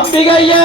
அம்பிகையே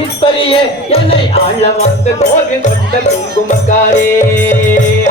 ஈஸ்வரியே என்னை ஆள வந்து கோவில் கொண்ட குங்குமக்காரே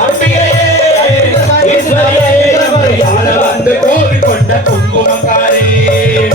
அம்பிகையே ஈஸ்வரியே ஆள வந்து கோவில் கொண்ட குங்குமக்காரே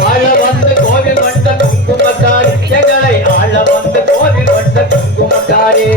ஆள வந்து கோவில் கொண்ட குங்குமக்காரி எங்களை ஆள வந்து கோவில் கொண்ட குங்குமக்காரே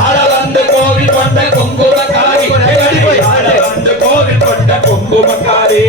ஆள வந்து கோவில் கொண்ட குங்குமக்காரி ஆள வந்து கோவில் கொண்ட குங்குமக்காரி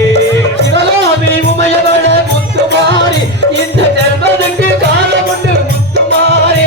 சிவகாமி உமையவள முத்துமாரி இந்த ஜென்மத்துக்கு காலம் உண்டு முத்துமாரி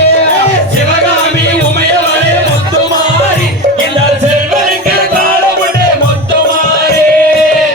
சிவகாமி உமையவளே முத்துமாரி இந்த செல்வனுக்கு காலம் உண்டு முத்துமாரி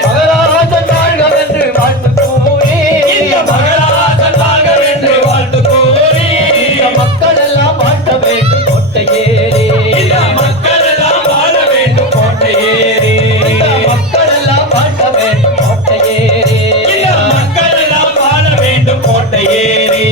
மகராஜன் வாழ்க என்று வாழ்த்து கூறி இந்த மகராஜன் வாழ்க என்று வாழ்த்து கூறி இந்த மக்கள் எல்லாம் வாழ வேண்டும் கோட்டை ஏறி இந்த மக்கள் எல்லாம் வாழ வேண்டும் கோட்டை ஏறி இந்த மக்கள் எல்லாம் வாழ வேண்டும் கோட்டை ஏறி இந்த மக்கள் எல்லாம் வாழ வேண்டும் கோட்டை ஏறி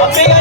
அம்பிகை